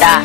있습니다.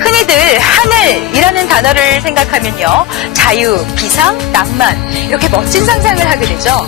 흔히들 하늘이라는 단어를 생각하면요, 자유, 비상, 낭만 이렇게 멋진 상상을 하게 되죠.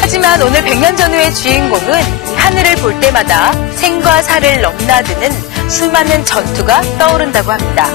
하지만 오늘 100년 전후의 주인공은 하늘을 볼 때마다 생과 사를 넘나드는 수많은 전투가 떠오른다고 합니다.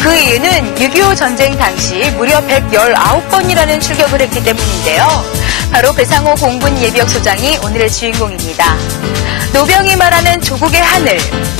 그 이유는 6.25 전쟁 당시 무려 119번이라는 출격을 했기 때문인데요. 바로 배상호 공군 예비역 소장이 오늘의 주인공입니다. 노병이 말하는 조국의 하늘,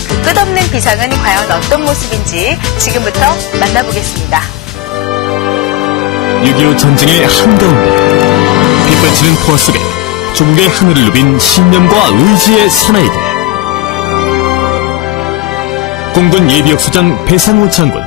그 끝없는 비상은 과연 어떤 모습인지 지금부터 만나보겠습니다. 6.25 전쟁의 한가운데 빗발치는 포화 속에 조국의 하늘을 누빈 신념과 의지의 사나이들. 공군 예비역 소장 배상호 장군.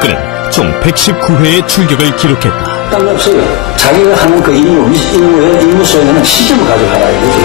그는 총 119회의 출격을 기록했다. 딴 거 없어요. 자기가 하는 그 임무 속에는 시점을 가져가라 이거지.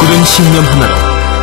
굳은 신념 하나로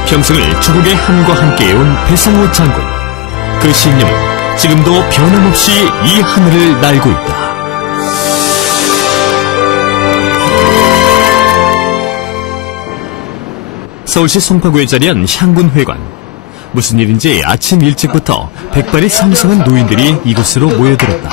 평생을 조국의 한과 함께해온 배상호 장군. 그 신념은 지금도 변함없이 이 하늘을 날고 있다. 서울시 송파구에 자리한 향군회관. 무슨 일인지 아침 일찍부터 백발이 성성한 노인들이 이곳으로 모여들었다.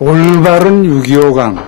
올바른 6.25강,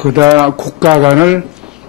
그다 국가관을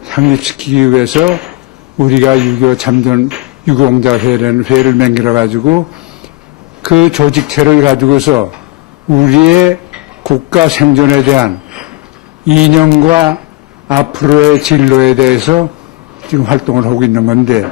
상립시키기 위해서 우리가 6.25 참전 유공자회라는 회를 만들어가지고 그 조직체를 가지고서 우리의 국가 생존에 대한 이념과 앞으로의 진로에 대해서 지금 활동을 하고 있는 건데,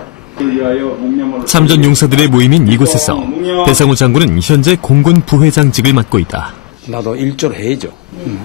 참전 용사들의 모임인 이곳에서 배상호 장군은 현재 공군 부회장직을 맡고 있다. 나도 일조를 해야죠.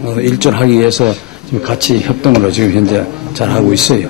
나도 일조를 하기 위해서 지금 같이 협동으로 지금 현재 잘 하고 있어요.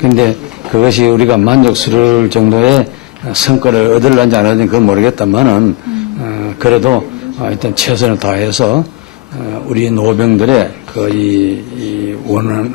근데 그것이 우리가 만족스러울 정도의 성과를 얻으려는지 안 얻는지 그건 모르겠다만은 그래도 일단 최선을 다해서 우리 노병들의 이 원하는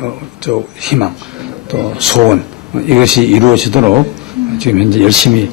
희망 또 소원 이것이 이루어지도록 지금 현재 열심히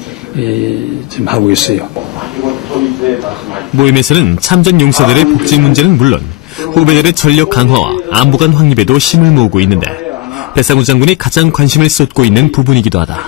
지금 하고 있어요. 모임에서는 참전 용사들의 복지 문제는 물론 후배들의 전력 강화와 안보관 확립에도 힘을 모으고 있는데 배상호 장군이 가장 관심을 쏟고 있는 부분이기도 하다.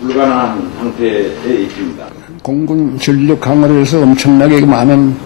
불가능한 상태에 있습니다. 공군 전력 강화를 해서 엄청나게 많은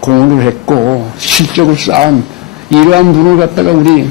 공헌을 했고 실적을 쌓은 이러한 분을 갖다가 우리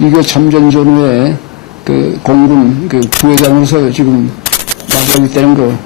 6.25 참전 전후에 그 공군 그 부회장으로서 지금 맡고 있다는 거,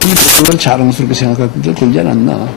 그걸 자랑스럽게 생각하기도 들지 않았나.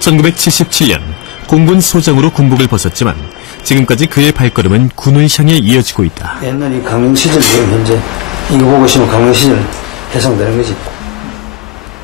1977년 공군 소장으로 군복을 벗었지만 지금까지 그의 발걸음은 군을 향해 이어지고 있다. 옛날 이 강릉 시절 지금 현재 이거 보고 있으면 강릉 시절 해상되는 거지.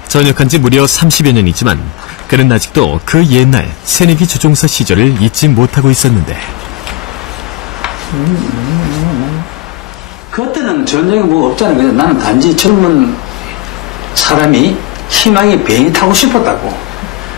전역한 지 무려 30여 년이지만 그는 아직도 그 옛날 새내기 조종사 시절을 잊지 못하고 있었는데 그때는 전쟁이 뭐 없잖아요. 그냥 나는 단지 젊은 사람이 희망이 비행기 타고 싶었다고.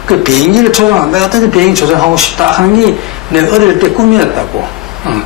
그 비행기를 내가 어떻게 비행기 조종하고 싶다 하는 게 내 어릴 때 꿈이었다고.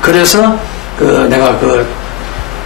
그래서 내가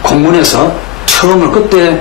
공군에서 처음으로 그때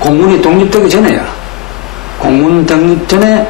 공군이 독립되기 전에야. 공군 독립 전에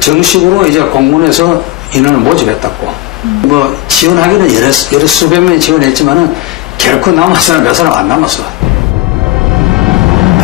정식으로 이제 공군에서 인원을 모집했다고. 뭐 지원하기는 여러 수백 명이 지원했지만은 결코 남은 사람 몇 사람 안 남았어.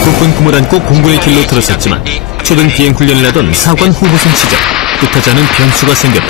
국군 꿈을 안고 공군의 길로 들어섰지만 초등 비행 훈련을 하던 사관 후보생 시절 뜻하지 않은 변수가 생겼다.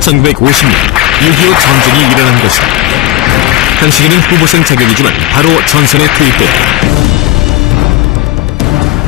1950년 6.25 전쟁이 일어난 것이다. 당시에는 후보생 자격이지만 바로 전선에 투입됐다.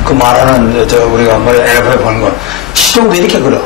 그 말하는 우리가 L5 보는 거 시동도 이렇게 걸어.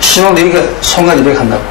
시동도 이렇게 손까지 이렇게 한다고.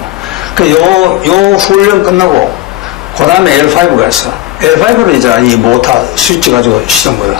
요 훈련 끝나고 그 다음에 L5가 있어. L5는 이제 이 모터 스위치 가지고 시동 걸어.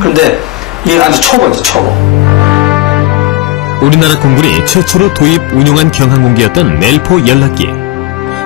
그런데 이게 아주 초보지, 초보. 우리나라 공군이 최초로 도입 운용한 경항공기였던 L4 연락기.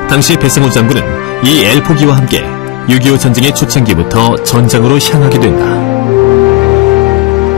당시 배상호 장군은 이 L4기와 함께 6.25 전쟁의 초창기부터 전장으로 향하게 된다.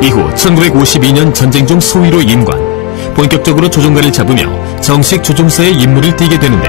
이후 1952년 전쟁 중 소위로 임관, 본격적으로 조종관을 잡으며 정식 조종사의 임무를 띠게 되는데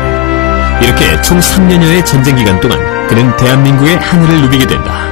이렇게 총 3년여의 전쟁 기간 동안 그는 대한민국의 하늘을 누비게 된다.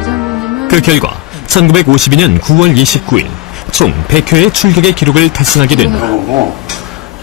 그 결과 1952년 9월 29일 총 100회의 출격의 기록을 달성하게 된다.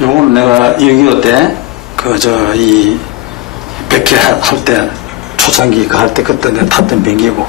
요거는 내가 6.25 때 이 100회 할 때 초창기 갈 때 그때 내가 탔던 비행기고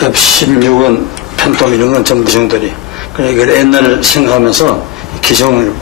F-16은 팬톰 이런 건 전부 형들이 그래 이걸 옛날을 생각하면서 기종을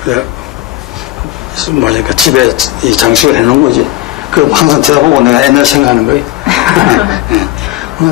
뭐랄까 집에 이 장식을 해놓은 거지. 그 항상 쳐다보고 내가 옛날 생각하는 거예요.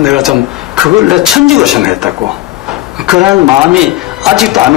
내가 좀 그걸 내 천직으로 생각했다고. 그런 마음이 아직도 안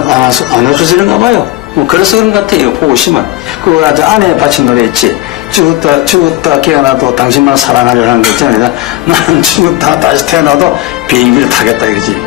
없어지는가 봐요. 뭐 그래서 그런 것 같아요. 보고 있으면. 그 아주 안에 바친 노래 있지. 죽었다 깨어나도 당신만 사랑하려는 거 있잖아요. 나는 죽었다 다시 태어나도 비행기를 타겠다 이거지.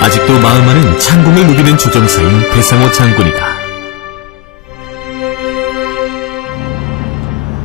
아직도 마음 안은 창공을 누비는 조종사인 배상호 장군이다.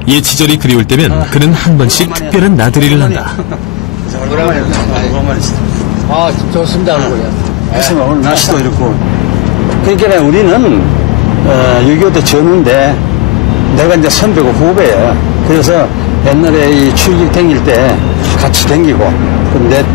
옛 시절이 그리울 때면 그는 한 번씩 특별한 나들이를 한다. 아, 좋습니다. 그래서 오늘 날씨도 이렇고. 그러니까 우리는 6.25 때 전우인데 내가 이제 선배고 후배야. 그래서 옛날에 이 출직 댕길 때 같이 댕기고 근데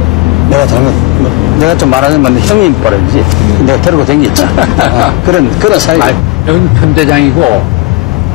내가 좀 말하자면 형님 버릇이지. 내가 데리고 댕겼잖아. 그런 사이. 여기는 편대장이고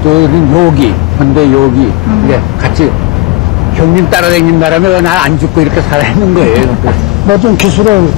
저는 요기, 편대 요기. 이게 같이 형님 따라다니는 바람에 나 안 죽고 이렇게 살아있는 거예요. 모든 기술을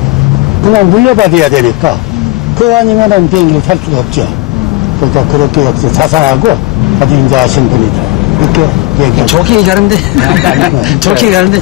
그냥 물려받아야 되니까 그거 아니면은 비행기를 탈 수가 없죠. 그러니까 그렇게 역시 자상하고 아주 인자하신 분이다. 이렇게 얘기하죠. 좋게 얘기하는데. 좋게 얘기하는데.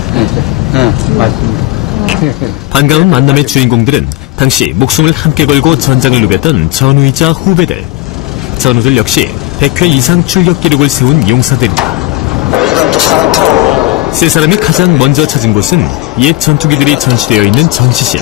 반가운 만남의 주인공들은 당시 목숨을 함께 걸고 전장을 누볐던 전우이자 후배들. 전우들 역시 100회 이상 출격 기록을 세운 용사들이다. 세 사람이 가장 먼저 찾은 곳은 옛 전투기들이 전시되어 있는 전시실.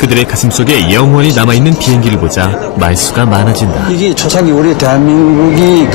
그들의 가슴속에 영원히 남아있는 비행기를 보자 말수가 많아진다. 이게 초창기 우리 대한민국이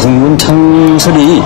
공군 창설이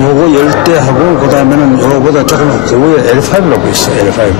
요거 10대하고 그 다음에는 요거보다 조금 고거에 L5라고 있어요. L5.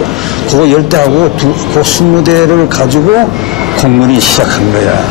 그거 10대하고 그 20대를 가지고 공군이 시작한 거야.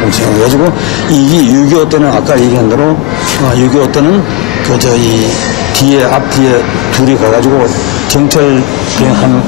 그래가지고 이게 6.25 때는 아까 얘기한 대로 6.25 때는 앞뒤에 둘이 가가지고 정찰 비행하는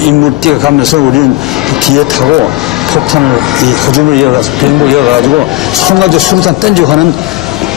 인물 뛰어가면서 우리는 뒤에 타고 폭탄을 호주를 이어가서 비행을 이어가가지고 손가지고 수류탄 던지고 하는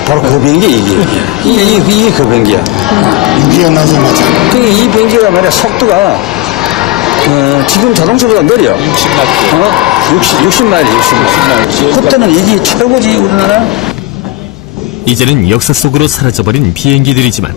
바로 그 비행기 이게 그 비행기야. 위험하자마자. 그게 이 비행기가 말이야 속도가 지금 자동차보다 느려. 60마일. 그때는 이게 최고지 우리나라. 이제는 역사 속으로 사라져버린 비행기들이지만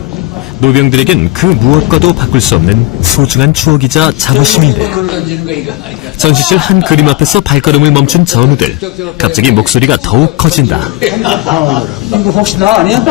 노병들에겐 그 무엇과도 바꿀 수 없는 소중한 추억이자 자부심인데 전시실 한 그림 앞에서 발걸음을 멈춘 전우들. 갑자기 목소리가 더욱 커진다. 이거 혹시 나 아니야?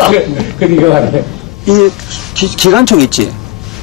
이 기관총 있지?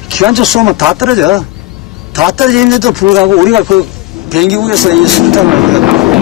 기관총 쏘면 다 떨어져. 다 떨어져 있는데도 불구하고 우리가 그 비행기 위에서 이 수류탄을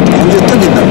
공중에 던진다.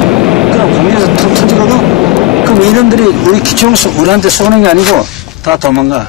그럼 공중에서 툭 터지거든? 그럼 이놈들이 우리 기총 우리한테 쏘는 게 아니고 다 도망가.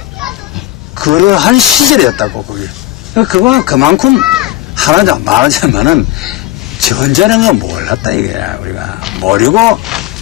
그러한 시절이었다고, 그게. 그거 그만큼 말하자면은 전자는 거 몰랐다, 이거야, 우리가. 모르고,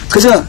그저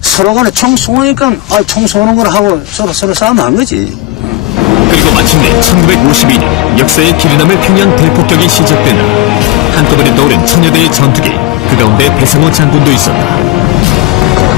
서로 간에 총 쏘니까, 총 쏘는 걸 하고 서로 싸움한 거지. 그리고 마침내 1952년 역사의 길이 남을 평양 대폭격이 시작된다. 한꺼번에 떠오른 천여 대의 전투기. 그 가운데 배상호 장군도 있었다.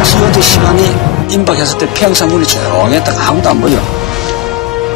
기어도 시간이 임박했을 때 평양상군이 조용했다가 아무도 안 보여.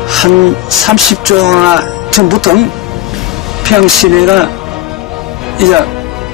한 30초나 전부터 평양 시내가 이제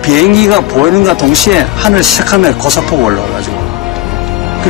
비행기가 보이는가 동시에 하늘 시작하면 고사포가 올라와가지고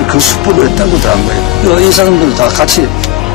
그 숯불을 떨고 들어간 거예요. 이 사람들 다 같이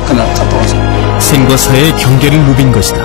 그날 갔다 와서 생과 사의 경계를 누빈 것이다.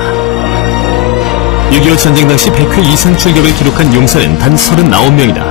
6.25 전쟁 당시 100회 이상 출격을 기록한 용사는 단 39명이다.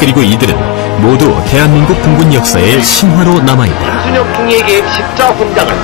그리고 이들은 모두 대한민국 공군 역사의 신화로 남아있다. 이순혁 총리에게 십자 훈장을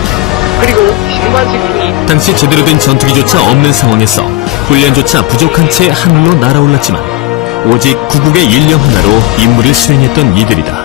그리고 김관식 총리 당시 제대로 된 전투기조차 없는 상황에서 훈련조차 부족한 채 하늘로 날아올랐지만 오직 구국의 일념 하나로 임무를 수행했던 이들이다.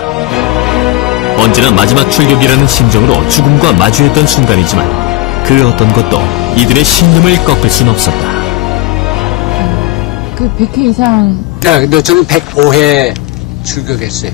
언제나 마지막 출격이라는 심정으로 죽음과 마주했던 순간이지만 그 어떤 것도 이들의 신념을 꺾을 순 없었다. 그 100회 이상 근데 저는 105회 출격했어요.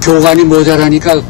교관이 모자라니까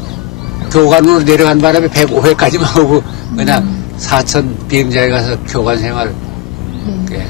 교관으로 내려간 바람에 105회까지만 오고 그냥 사천 비행장에 가서 교관 생활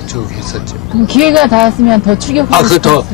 쭉 했었죠. 그럼 기회가 닿았으면 더 출격하고 그거 싶었어요.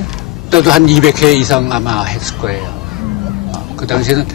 또한 200회 이상 아마 했을 거예요. 그 당시에는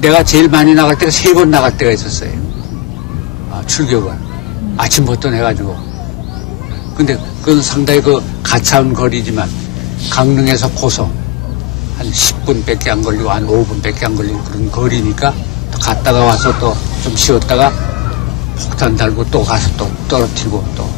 내가 제일 많이 나갈 때가 3번 나갈 때가 있었어요. 출격을. 아침부터 해가지고. 근데 그건 상당히 가차운 거리지만 강릉에서 고성 한 10분밖에 안 걸리고 한 5분밖에 안 걸리는 그런 거리니까 또 갔다가 와서 또 좀 쉬었다가 폭탄 달고 또 가서 또 떨어뜨리고 또.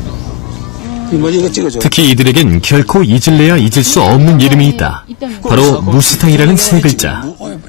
이거 찍어줘. 특히 이들에겐 결코 잊을래야 잊을 수 없는 이름이 있다. 바로 무스탕이라는 세 글자.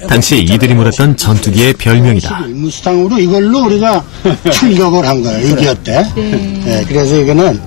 당시 이들이 몰았던 전투기의 별명이다. 무스탕으로 이걸로 우리가 출격을 한 거예요. 6.25 때. 네, 그래서 이거는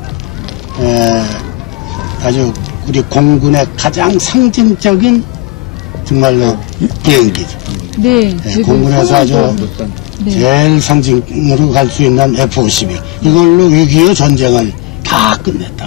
아주 우리 공군의 가장 상징적인 정말로 비행기죠. 네. 네, 공군에서 아주 제일 상징으로 갈 수 있는 F-52. 이걸로 6.25 전쟁을 다 끝냈다.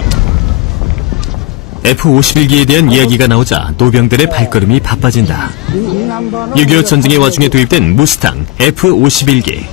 F-51기에 대한 이야기가 나오자 노병들의 발걸음이 바빠진다. 6.25 전쟁의 와중에 도입된 무스탕 F-51기.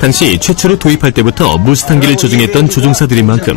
당시 최초로 도입할 때부터 무스탕기를 조종했던 조종사들인 만큼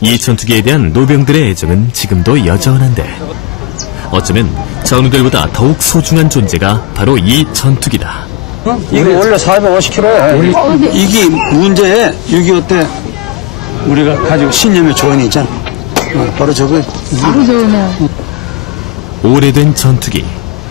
이 전투기에 대한 노병들의 애정은 지금도 여전한데 어쩌면 전우들보다 더욱 소중한 존재가 바로 이 전투기다. 이거 원래 450kg야. 이게 문제에 6.25 때 우리가 가지고 신념의 조언이 있잖아. 바로 저거. 바로 저거네요. 오래된 전투기,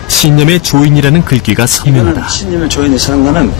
신념의 조인이라는 글귀가 선명하다. 신념의 조인이 서는 거는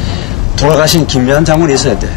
돌아가신 김대한 장군이 있어야 돼.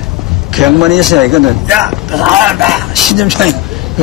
그 양반이 있어야 이거는 나 신념 조인.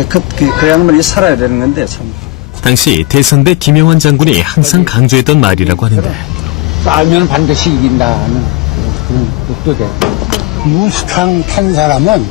그 양반이 살아야 되는 건데 참. 당시 대선배 김영환 장군이 항상 강조했던 말이라고 하는데 싸우면 반드시 이긴다는 그런 뜻도 돼. 무스탕 탄 사람은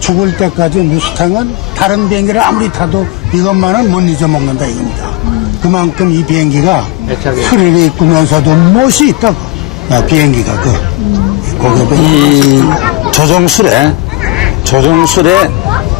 죽을 때까지 무스탕은 다른 비행기를 아무리 타도 이것만은 못 잊어먹는다 이겁니다. 그만큼 이 비행기가 스릴이 있으면서도 멋이 있다고. 비행기가 이 조종술에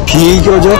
비교적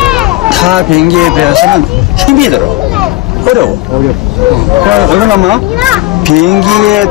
타 비행기에 비해서는 힘이 들어. 어려워. 왜냐면 비행기의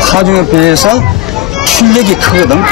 하중에 비해서 출력이 크거든.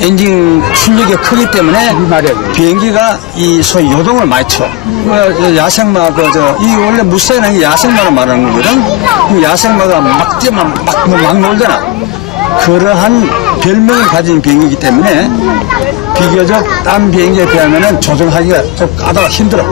엔진 출력이 크기 때문에 비행기가 이 소위 요동을 많이 쳐. 야생마 이 원래 무스탕이라는 게 야생마를 말하는 거거든. 그 야생마가 막 뛰면 막 놀잖아. 그러한 별명을 가진 비행기이기 때문에 비교적 딴 비행기에 비하면 조종하기가 좀 까다가 힘들어.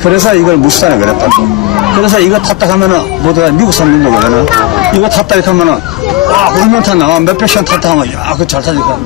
그래서 이걸 무스탕이라고 그랬다고. 그래서 이거 탔다 하면은 모두가 미국 사람들거든. 이거 탔다 이렇게 하면은 얼마나 탔나 몇백 시간 탔다 하면 그거 잘 타니까.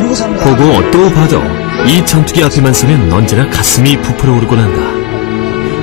미국 사람들 보고 또 봐도 이 전투기 앞에만 서면 언제나 가슴이 부풀어 오르곤 한다.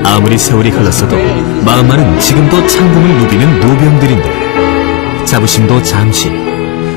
아무리 세월이 흘렀어도 마음만은 지금도 창공을 누비는 노병들인데 자부심도 잠시,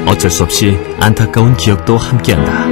어쩔 수 없이 안타까운 기억도 함께한다.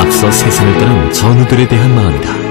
앞서 세상을 떠난 전우들에 대한 마음이다.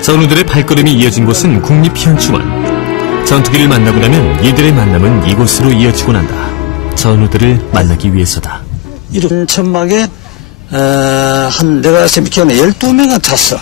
전우들의 발걸음이 이어진 곳은 국립현충원. 전투기를 만나고 나면 이들의 만남은 이곳으로 이어지곤 한다. 전우들을 만나기 위해서다. 이런 천막에 내가 기억에 12명은 탔어.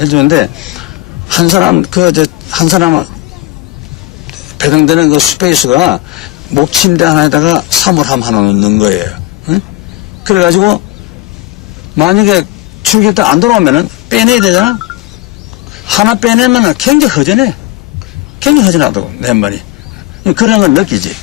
해주는데 한 사람은 배당되는 그 스페이스가 목침대 하나에다가 사물함 하나 넣는 거예요. 응? 그래가지고 만약에 출격 때 안 돌아오면은 빼내야 되잖아. 하나 빼내면은 굉장히 허전하다고 내 말이. 그런 걸 느끼지.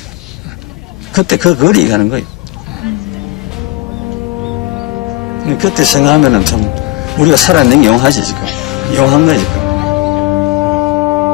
그때 그 거리 가는 거예요. 그때 생각하면은 참 우리가 살아있는 게 용하지 지금. 용한 거지 지금.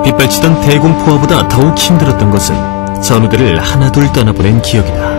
빗발치던 대공포화보다 더욱 힘들었던 것은 전우들을 하나둘 떠나보낸 기억이다.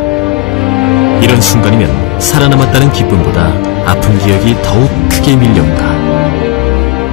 이런 순간이면 살아남았다는 기쁨보다 아픈 기억이 더욱 크게 밀려온다.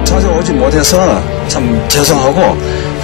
자주 오지 못해서 참 죄송하고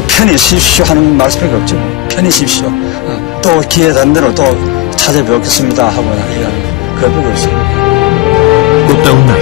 편히 쉬십시오 하는 말씀밖에 없죠. 편히 쉬십시오. 또 기회 된 대로 또 찾아뵙겠습니다 하고 이런 그것밖에 없어요. 꽃다운 나이,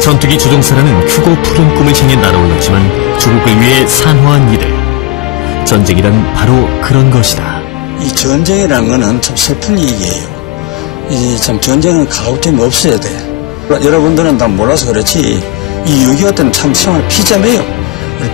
전투기 조종사라는 크고 푸른 꿈을 향해 날아올랐지만 조국을 위해 산화한 이들. 전쟁이란 바로 그런 것이다. 이 전쟁이라는 거는 참 슬픈 얘기예요. 이 참 전쟁은 가급점이 없어야 돼. 여러분들은 다 몰라서 그렇지 이 6.25 때는 참 생활 피자매요.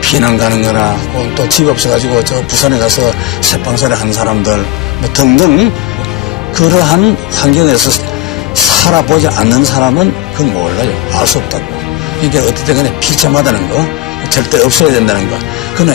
피난 가는 거나 또 집 없어가지고 저 부산에 가서 새빵살이 한 사람들 뭐 등등 그러한 환경에서 살아보지 않는 사람은 그건 몰라요. 알 수 없다고. 이게 어쨌든 간에 비참하다는 거 절대 없어야 된다는 거. 그러나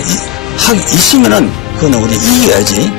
있으면은 그거는 우리 이겨야지.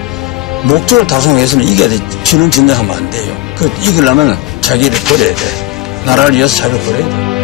목적을 달성하기 위해서는 이겨야 돼. 지는 진정하면 안 돼요. 이기려면 자기를 버려야 돼. 나라를 위해서 자기를 버려야 돼.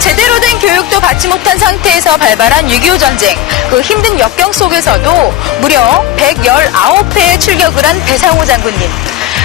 제대로 된 교육도 받지 못한 상태에서 발발한 6.25 전쟁. 그 힘든 역경 속에서도 무려 119회에 출격을 한 배상호 장군님.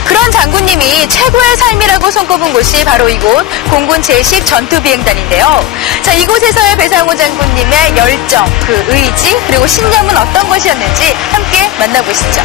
그런 장군님이 최고의 삶이라고 손꼽은 곳이 바로 이곳 공군 제10 전투비행단인데요. 자, 이곳에서의 배상호 장군님의 열정, 그 의지, 그리고 신념은 어떤 것이었는지 함께 만나보시죠.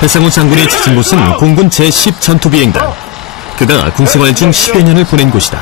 배상호 장군이 지진 곳은 공군 제10 전투비행단. 그가 군생활 중 10여 년을 보낸 곳이다.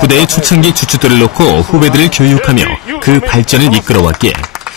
부대의 초창기 주축들을 놓고 후배들을 교육하며 그 발전을 이끌어왔기에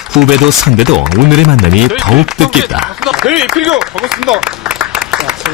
후배도 선배도 오늘의 만남이 더욱 뜻깊다. 대위 필교 반갑습니다.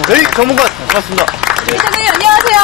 대위 전문관 반갑습니다. 장군님 안녕하세요.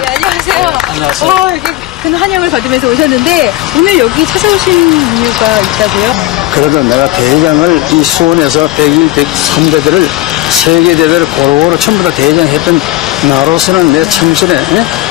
네, 안녕하세요. 안녕하세요. 여기 큰 환영을 받으면서 오셨는데 오늘 여기 찾아오신 이유가 있다고요? 그래도 내가 대장을 이 수원에서 101, 103대들을 세계대회를 고루고루 전부 다 대장했던 나로서는 내 참신에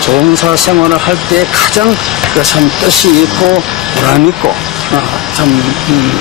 종사 생활을 할 때 가장 참 뜻이 있고 보람 있고 참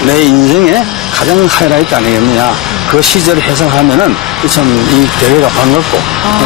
내 인생의 가장 하이라이트 아니겠느냐. 그 시절을 해석하면은 참 이 대회가 반갑고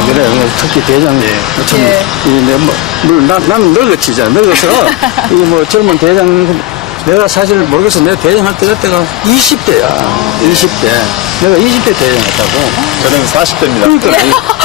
그래 특히 대장 난 늙었지잖아. 늙어서 이 뭐 젊은 대장 내가 사실 모르겠어. 내가 대장할 때가 20대야. 20대. 내가 20대 대장했다고. 저는 40대입니다. 그러니까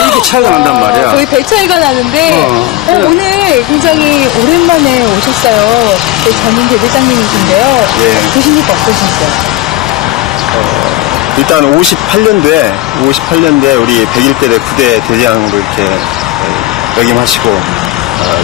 이렇게 차이가 난단 말이야. 거의 배 차이가 나는데 오늘 굉장히 오랜만에 오셨어요. 전임 대대장님이신데요. 예. 보시니까 어떠신가요? 일단 58년도에 우리 101대대 부대 대장으로 이렇게 역임하시고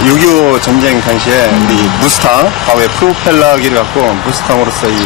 6.25 전쟁 당시에 우리 무스탕, 과거에 프로펠러기를 갖고 무스탕으로서 이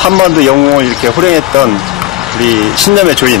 한반도 영웅을 이렇게 호령했던 우리 신념의 조인,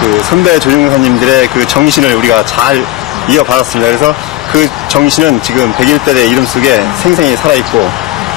그 선배 조종사님들의 그 정신을 우리가 잘 이어받았습니다. 그래서 그 정신은 지금 101대대 이름 속에 생생히 살아있고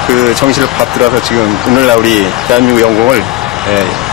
그 정신을 받들어서 지금 오늘날 우리 대한민국 영웅을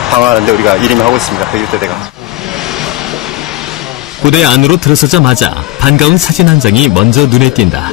방어하는데 우리가 일임하고 있습니다. 101대대가. 부대 안으로 들어서자마자 반가운 사진 한 장이 먼저 눈에 띈다.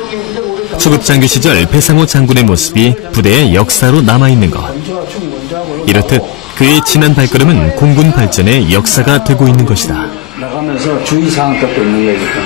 초급 장교 시절 배상호 장군의 모습이 부대의 역사로 남아있는 것. 이렇듯 그의 지난 발걸음은 공군 발전의 역사가 되고 있는 것이다. 나가면서 주의사항 것도 있는 거니까.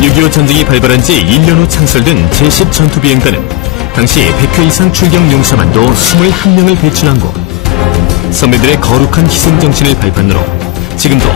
6.25 전쟁이 발발한 지 1년 후 창설된 제10 전투비행단은 당시 100회 이상 출격 용사만도 21명을 배출한 곳. 선배들의 거룩한 희생정신을 발판으로 지금도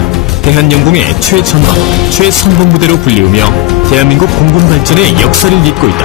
대한영공의 최전방, 최선봉 부대로 불리우며 대한민국 공군 발전의 역사를 잇고 있다.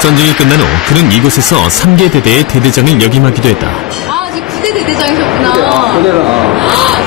전쟁이 끝난 후 그는 이곳에서 3개 대대의 대대장을 역임하기도 했다. 아, 지금 부대 대대장이셨구나.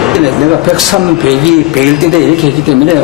부대가 내가 103, 102, 101대대 이렇게 했기 때문에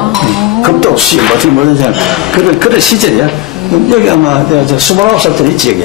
겁도 없이 뭐든 잘 그럴 시절이야. 여기 아마 내가 29살 때 있지 여기.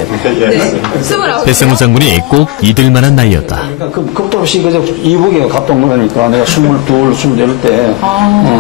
배상호 장군이 꼭 잊을 만한 나이였다. 그러니까 겁도 없이 그저 이북에 갑동 그러니까 내가 22, 28때.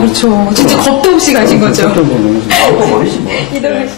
그렇죠. 진짜 겁도 없이 가신 거죠. 알고 버리지 뭐.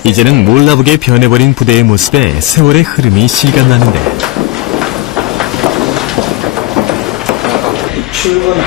이제는 몰라보게 변해버린 부대의 모습에 세월의 흐름이 실감나는데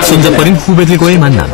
손잡버린 후배들과의 만남,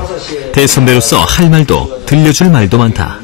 대선배로서 할 말도 들려줄 말도 많다.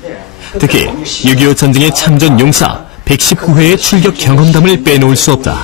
특히 6.25 전쟁의 참전 용사 119회의 출격 경험담을 빼놓을 수 없다.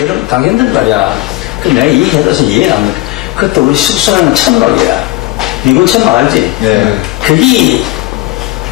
여러분 당연한 말이야. 그 내가 얘기해서 이해가 안 돼. 그것도 우리 숙소라는 천막이야. 미군 천막 알지? 네. 그게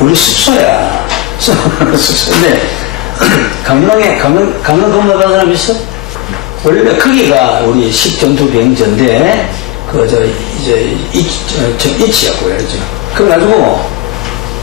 우리 숙소야. 숙소인데 강릉 건너간 사람 있어? 원래 크기가 우리 10전투 비행전대 이치였고요. 그래가지고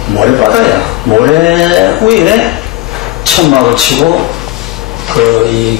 모래바다야. 모래 위에 천막을 치고 이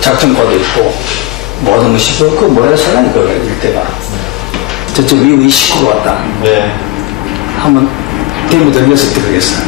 작전과도 있고 모든 것이 그 모래가 살라니까 일대가 저쪽 미국이 식구로 왔다. 네. 한번 대구 들렸을 때 그러겠어.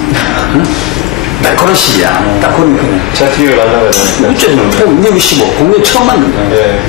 딱 그런 시기야. 딱 그런 그냥. 제가 TV를 만나거든요. 어쩌면 미국 15 국내 처음 만났다. 네.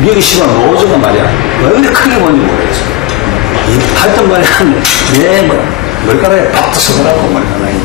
미국 15 로저가 말이야. 왜 근데 크게 보는지 모르겠어. 하여튼 말이야. 내 머리카락에 박도 서더라고 머리카락이.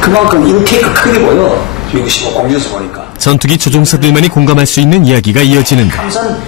그만큼 인테이크 크게 보여. 미국 15 공주에서 보니까. 전투기 조종사들만이 공감할 수 있는 이야기가 이어지는데 항상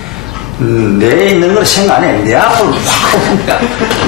내에 있는 걸 생각 안 해. 내 앞으로 확 오니까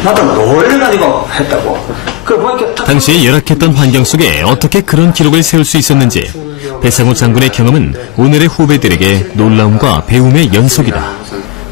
나도 놀래가지고 했다고. 그 보니까 당시에 열악했던 환경 속에 어떻게 그런 기록을 세울 수 있었는지 배상호 장군의 경험은 오늘의 후배들에게 놀라움과 배움의 연속이다.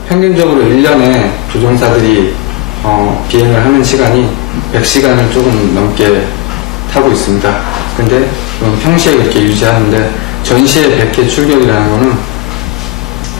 평균적으로 1년에 조종사들이 비행을 하는 시간이 100시간을 조금 넘게 타고 있습니다. 근데 평시에 그렇게 유지하는데 전시에 100회 출격이라는 거는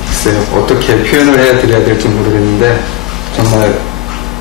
글쎄요, 어떻게 표현을 해드려야 될지 모르겠는데 정말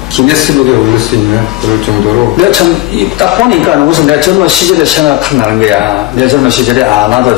기네스북에 오를 수 있는 그럴 정도로. 내가 참 딱 보니까 무슨 내 젊은 시절의 생각이 나는 거야. 내 젊은 시절에 나도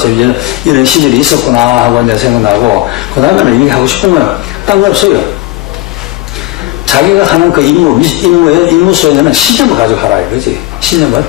이런 시절이 있었구나 하고 이제 생각나고, 그 다음에는 이게 하고 싶은 건 딴 거 없어요. 자기가 하는 그 임무 속에는 신념을 가지고 하라 이거지. 신념을.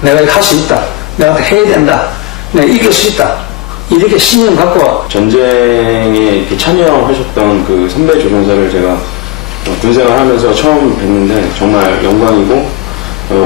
내가 이거 할 수 있다. 내가 해야 된다. 내가 이길 수 있다. 이렇게 신념 갖고. 전쟁에 이렇게 참여하셨던 그 선배 조종사를 제가 군생활 하면서 처음 뵀는데 정말 영광이고,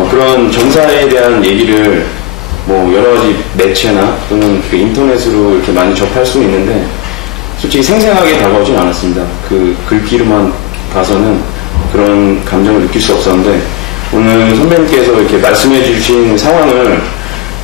그런 전사에 대한 얘기를 뭐 여러 가지 매체나 또는 그 인터넷으로 이렇게 많이 접할 수 있는데 솔직히 생생하게 다가오진 않았습니다. 그 글귀로만 봐서는 그런 감정을 느낄 수 없었는데, 오늘 선배님께서 이렇게 말씀해 주신 상황을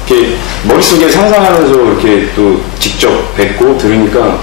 이렇게 머릿속에 상상하면서 이렇게 또 직접 뵙고 들으니까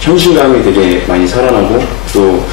현실감이 되게 많이 살아나고, 또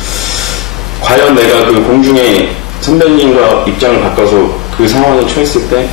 과연 내가 그 공중에 선배님과 입장을 바꿔서 그 상황에 처했을 때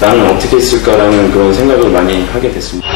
나는 어떻게 했을까라는 그런 생각을 많이 하게 됐습니다.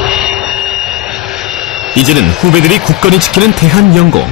이제는 후배들이 굳건히 지키는 대한영공.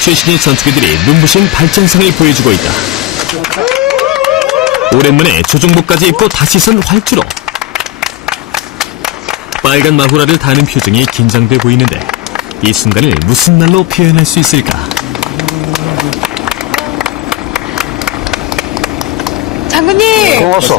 최신의 전투기들이 눈부신 발전성을 보여주고 있다. 오랜만에 조종복까지 입고 다시 선 활주로. 빨간 마후라를 다는 표정이 긴장돼 보이는데 이 순간을 무슨 말로 표현할 수 있을까? 장군님! 고맙소.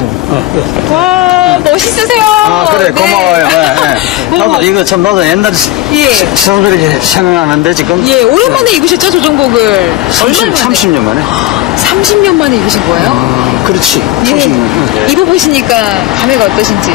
와, 멋있으세요. 그래, 네. 고마워요. 나도 이거 참, 나도 옛날에 예. 선수들이 생각나는데 지금. 예, 오랜만에 입으셨죠, 조종복을? 30년 만에. 30년 만에 입으신 거예요? 그렇지. 예. 30년. 입어보시니까 감회가 어떠신지?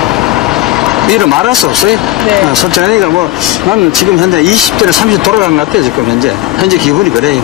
이를 말할 수 없어요. 네. 솔직하니까 나는 지금 현재 20대를 30 돌아간 것 같아요, 지금 현재 기분이 그래요.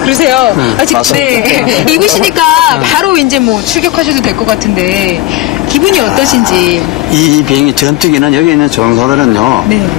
그러세요? 지금, 맞습니다. 네. 입으시니까 바로 이제 뭐 출격하셔도 될 것 같은데, 기분이 어떠신지? 이 비행기 전투기는 여기 있는 조종사들은요. 네.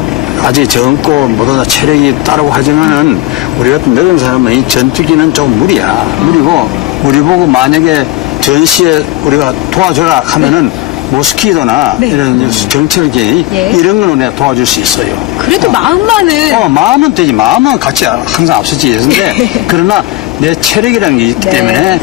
아직 젊고 모두 다 체력이 따르고 하지만은 우리 같은 늙은 사람은 이 전투기는 좀 무리고 우리 보고 만약에 전시에 우리가 도와줘라 하면은 모스키토나 네. 이런 정찰기 예. 이런 거는 내가 도와줄 수 있어요. 그래도 마음만은. 마음은 되지. 마음은 같이 항상 앞서지. 근데 그러나 내 체력이라는 게 있기 네. 때문에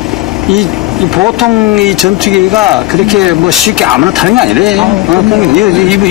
이 보통 이 전투기가 그렇게 뭐 쉽게 아무나 타는 게 아니래.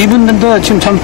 이분들도 지금 참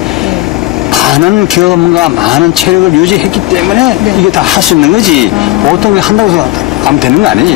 많은 경험과 많은 체력을 유지했기 때문에 이게 다 할 수 있는 거지. 보통 한다고 해서 하면 되는 거 아니지.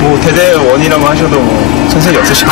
뭐 대대원이라고 하셔도 뭐 선생이 없으시고.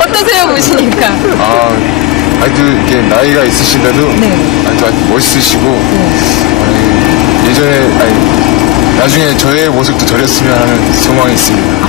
어떠세요, 보시니까? 아주 이렇게 나이가 있으신데도 아주 멋있으시고 나중에 저의 모습도 저렸으면 하는 소망이 있습니다.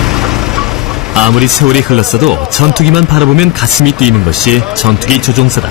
아무리 세월이 흘렀어도 전투기만 바라보면 가슴이 뛰는 것이 전투기 조종사다.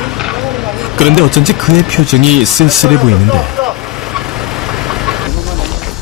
그런데 어쩐지 그의 표정이 쓸쓸해 보이는데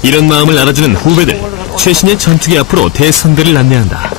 이런 마음을 알아주는 후배들. 최신의 전투기 앞으로 대선배를 안내한다.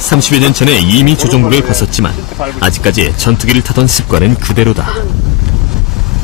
30여 년 전에 이미 조종복을 벗었지만 아직까지 전투기를 타던 습관은 그대로다.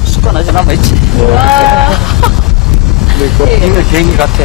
습관 아직 남아있지. 이거 비행기 같아.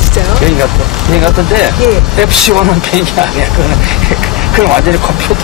진짜요? 비행기 같아. 비행기 같은데 FC1은 비행기 아니야. 그건 완전히 컴퓨터.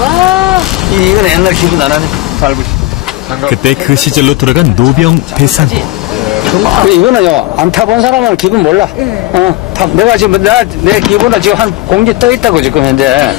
와. 이건 옛날 기분 안 하네. 그때 그 시절로 돌아간 노병 배상호. 이거는요, 안 타본 사람은 기분 몰라. 내가 지금, 내 기분은 지금 한 공기 떠 있다고, 지금 현재.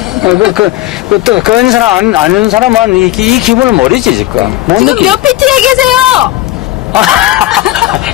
그런 사람, 아는 사람은 이 기분을 모르지, 지금. 못 지금 느끼. 몇 PT에 계세요?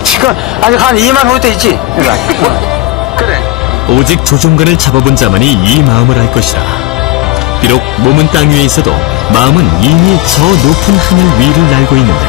지금, 아직 한 2만 호대 있지? 그래. 오직 조종관을 잡아본 자만이 이 마음을 알 것이다. 비록 몸은 땅 위에 있어도 마음은 이미 저 높은 하늘 위를 날고 있는데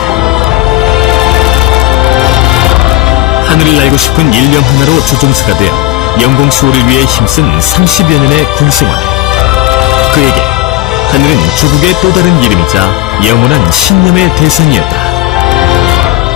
하늘을 날고 싶은 일념 하나로 조종사가 되어 영공 수호를 위해 힘쓴 30여 년의 군생활. 그에게 하늘은 조국의 또 다른 이름이자 영원한 신념의 대상이었다.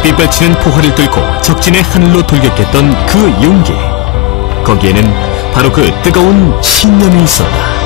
빗발치는 포화를 뚫고 적진의 하늘로 돌격했던 그 용기. 거기에는 바로 그 뜨거운 신념이 있었다.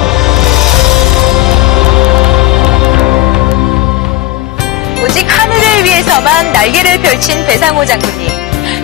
오직 하늘을 위해서만 날개를 펼친 배상호 장군님.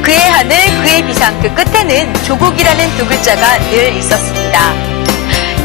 그의 하늘, 그의 비상, 그 끝에는 조국이라는 두 글자가 늘 있었습니다.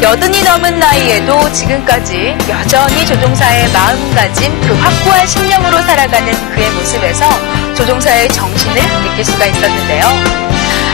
80이 넘은 나이에도 지금까지 여전히 조종사의 마음가짐, 그 확고한 신념으로 살아가는 그의 모습에서 조종사의 정신을 느낄 수가 있었는데요.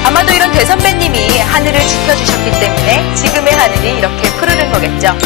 아마도 이런 대선배님이 하늘을 지켜주셨기 때문에 지금의 하늘이 이렇게 푸르른 거겠죠.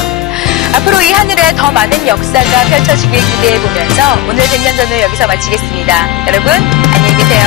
앞으로 이 하늘에 더 많은 역사가 펼쳐지길 기대해보면서 오늘 백년전을 여기서 마치겠습니다. 여러분, 안녕히 계세요.